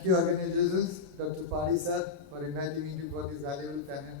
Thank you, organizers, Dr. Padi sir, for inviting me for this valuable panel.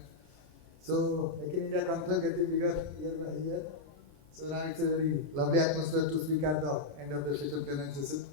So, National Media Conclave getting bigger year by year. So now it's a very lovely atmosphere to speak at the end of the special plenary session.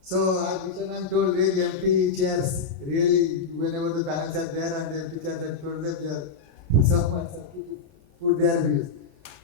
So, as I'm told, really empty chairs, really, whenever the panels are there and the empty chairs, I told them they are so much happy to put their views.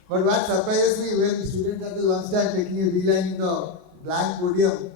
But what surprises me when students at the lunchtime taking a beeline in the blank podium,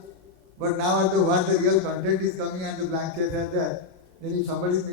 but now at the what the real content is coming and the blank chairs are there, then if somebody is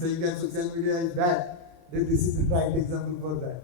saying that social media is bad, then this is the right example for that.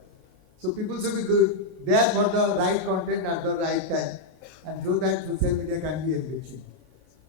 So people should be good there for the right content at the right time, and so that social media can be enriching.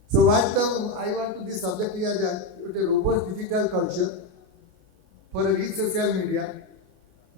So what I want to this subject here is that a robust digital culture for a rich social media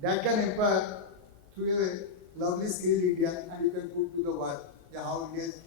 that can empower through a lovely skilled India, and you can put to the world how India is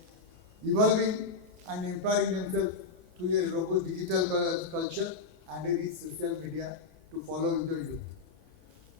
evolving and empowering themselves through a robust digital culture and a rich social media to follow with the youth.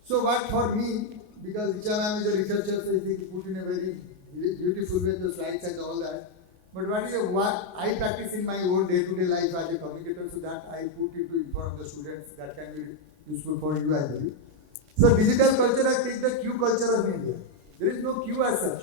So what for me, because Richard is a researcher, so he put in a very beautiful way the slides and all that. But what I practice in my own day-to-day life as a communicator, so that I put it to inform the students that can be useful for you, I believe. So digital culture, I take the queue culture of India. There is no queue as such.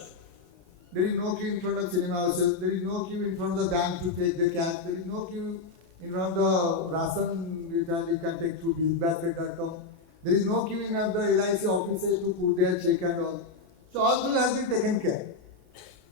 There is no queue in front of cinema houses. There is no queue in front of the bank to take the cash. There is no queue in front of the ration you can take through BillBasket.com. There is no queue in front of the LIC offices to put their check and all. So all those has been taken care.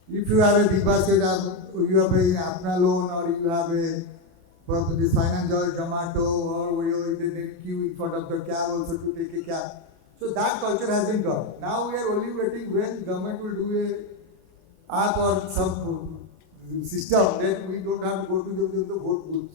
If you have a BillBasket, you have a Apna loan, or you have a this finance or Zomato, or you internet queue in front of the cab also to take a cab. So that culture has been gone. Now we are only waiting when government will do a app or some system, then we don't have to go to the vote booth.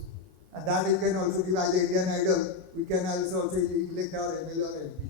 And that you can also give as an Indian Idol, we can also elect our MLA or MP.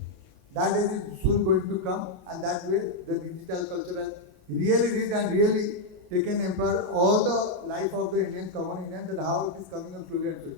That is soon going to come, and that way the digital culture has really rich and really taken empower all the life of the Indian common Indian, that how it is coming on fluently.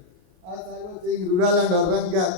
As I was saying, rural and urban gap,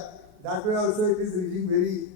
that way also it is reaching very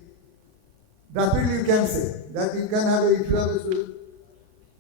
rapidly. You can say that you can have if you have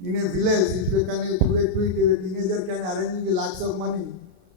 in a village, if you can through a tweet, a teenager can arrange lakhs of money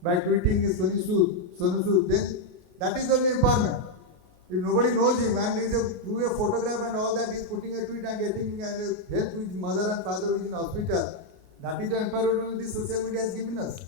by tweeting a Sonu Sood, then that is only empowerment. If nobody knows him and he is through a photograph and all that, he is putting a tweet and getting help with his mother and father who is in hospital, that is the empowerment this social media has given us.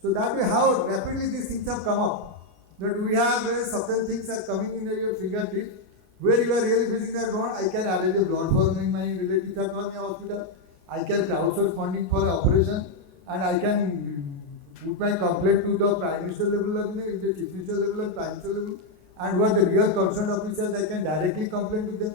So that way how rapidly these things have come up. That we have certain things are coming in your fingertip, where you are really visiting at home. I can arrange a blood for my relatives at one hospital. I can outsource funding for operation, and I can put my complaint to the Prime Minister level, the Chief Minister level, and Prime Minister level, and what the real concerned officers, I can directly complain to them.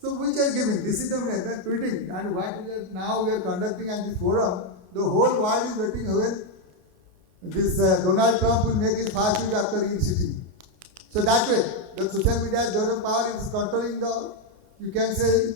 So which are giving? This is the tweeting, and what we are conducting at this forum, the whole world is waiting when this Donald Trump will make his fast speech after in city. So that way, the social media donor power is controlling the, you can say,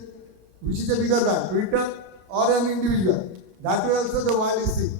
which is a bigger brand, Twitter or an individual. That way also the world is seeing.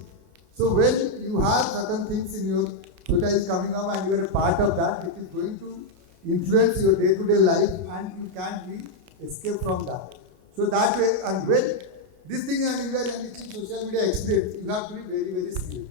So when you have certain things in your Twitter is coming up and you are a part of that, it is going to influence your day-to-day life, and you can't be escape from that. So that way, and when this thing and you are enriching social media experience, you have to be very, very skilled.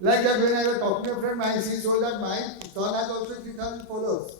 Like that, when I was talking to a friend, she told that my son has also 3,000 followers.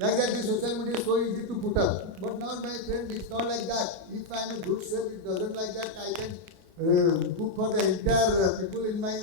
Like that, the social media is so easy to put up. But now, my friend, it's not like that. If I am a good chef, it doesn't like that. I can cook for the entire people in my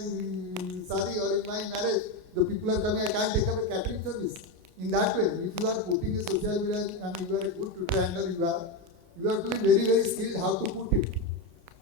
sari or in my marriage. The people are coming, I can't take up a catering service. In that way, if you are putting a social media and you are a good Twitter handler, you have to be very, very skilled how to put it.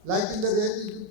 Like in the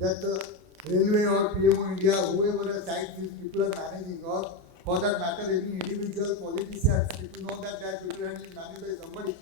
that railway or PMO India, whoever a site these people are managing, or for that matter, any individual politicians, if you know that Twitter handle is managed by somebody,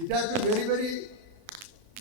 it has to be very, very,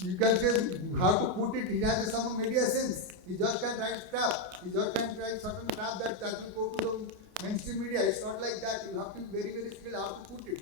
you can say how to put it, it has some media sense. You just can't write stuff. You just can't write certain stuff that will go to the mainstream media. It's not like that. You have to be very, very skilled how to put it.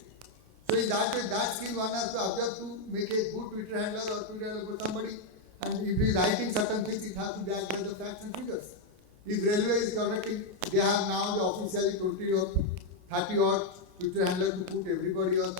So in that way, that skill one has to observe to make a good Twitter handler or Twitter handler for somebody. And if he is writing certain things, it has to be backed by the facts and figures. If railway is correcting, they have now the officially 20 or 30 odd Twitter handler to put everybody or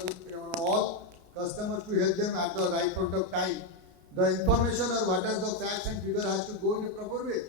all customers to help them at the right point of time. The information or what are the facts and figures has to go in a proper way.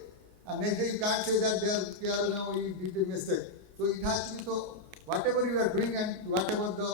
And next day you can't say that they are now you did a mistake. So it has to be, so whatever you are doing and whatever the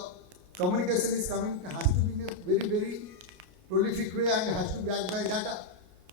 communication is coming has to be in a very, very prolific way and has to be backed by data.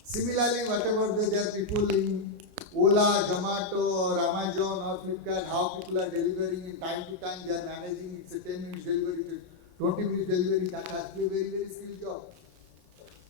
Similarly, whatever there are people in Ola, Zomato or Amazon or Flipkart, how people are delivering in time to time, they are managing, it's a 10 minutes delivery, 20 minutes delivery, that has to be a very, very skilled job.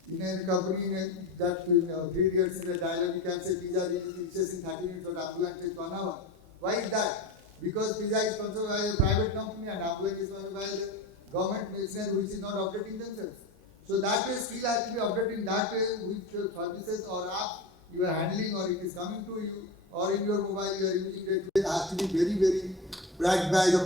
In a company that 3 years in a dialogue, you can say pizza reaches in 30 minutes or ambulance takes 1 hour. Why is that? Because pizza is sponsored by a private company and ambulance is sponsored by the government ministry which is not updating themselves. So that way skill has to be updated in that way which services or app you are handling or it is coming to you or in your mobile you are using it. It has to be very, very backed by the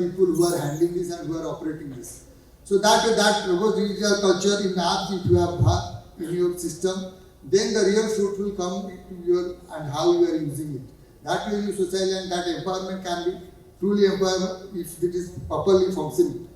people who are handling this and who are operating this. So that way that robust digital culture in apps if you have in your system, then the real fruit will come into your and how you are using it. That will be society and that empowerment can be truly empowerment if it is properly functioning.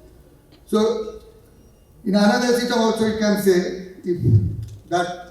So in another system also you can say if that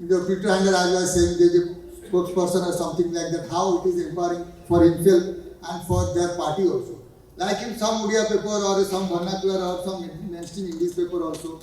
in the Twitter handle as I was saying there is a spokesperson or something like that, how it is empowering for himself and for their party also. Like in some media paper or some vernacular or some mainstream English paper also,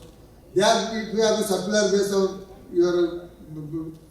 they have, if you have a circular base of your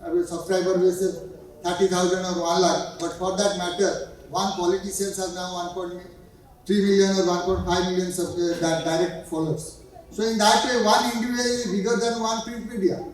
have a subscriber base of 30,000 or 1 lakh, but for that matter, one politician has now 1.3 million or 1.5 million direct followers. So in that way, one individual is bigger than one print media.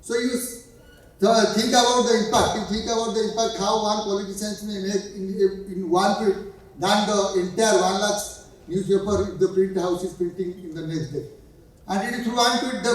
So you think about the impact. You think about the impact how one politician may make in one tweet than the entire 1 lakh newspaper if the print house is printing in the next day. And it is through one tweet the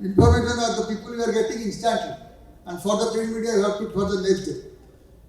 information or the people you are getting instantly. And for the print media you have to for the next day.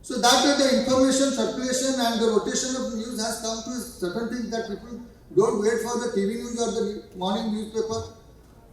So that way the information circulation and the rotation of the news has come to certain things that people don't wait for the TV news or the morning newspaper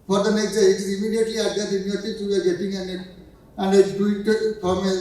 for the next day. It is immediately at their fingertips you are getting and a tweet from a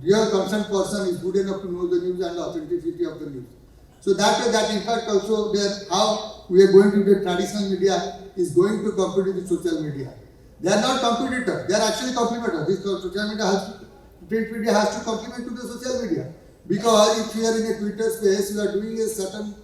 real concerned person is good enough to know the news and the authenticity of the news. So that way that impact also there how we are going to the traditional media is going to compete with social media. They are not competitors, they are actually complementary. This social media has to, print media has to complement to the social media. Because if you are in a Twitter space, you are doing a certain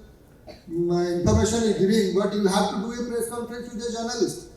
information is giving, but you have to do a press conference with a journalist.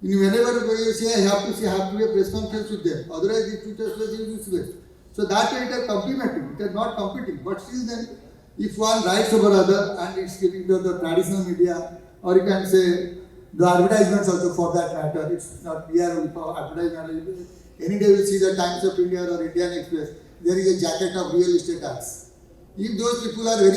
Whenever you say, you have to do a press conference with them. Otherwise, the Twitter space is useless. So that way it is complementing, it is not competing. But still then, if one writes over other and it's getting to the traditional media, or you can say the advertisements also for that matter, it's not we are advertisement. Any day we see the Times of India or Indian Express, there is a jacket of real estate ads. If those people are very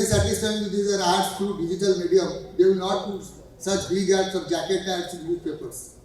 satisfied with these ads through digital medium, they will not put such big ads or jacket ads in newspapers.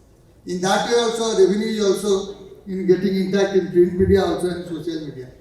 In that way also, revenue is also in getting intact in print media also and social media.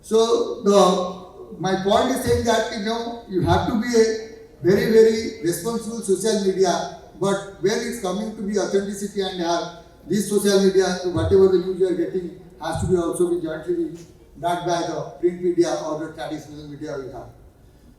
So my point is saying that you have to be a very, very responsible social media, but when it's coming to be authenticity and have this social media, whatever the news you are getting has to be also be jointly backed by the print media or the traditional media we have.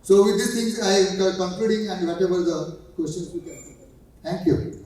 So with these things I am concluding and whatever the questions we can. Thank you.